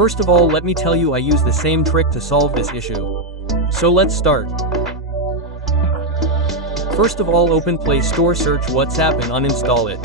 First of all, let me tell you I use the same trick to solve this issue. So let's start. First of all, open Play Store, search WhatsApp and uninstall it.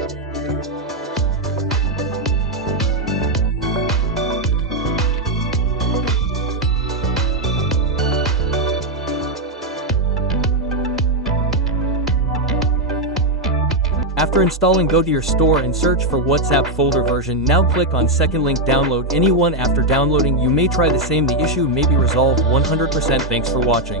After installing, go to your store and search for WhatsApp folder version. Now click on second link, download any one. After downloading, you may try the same. The issue may be resolved 100%. Thanks for watching.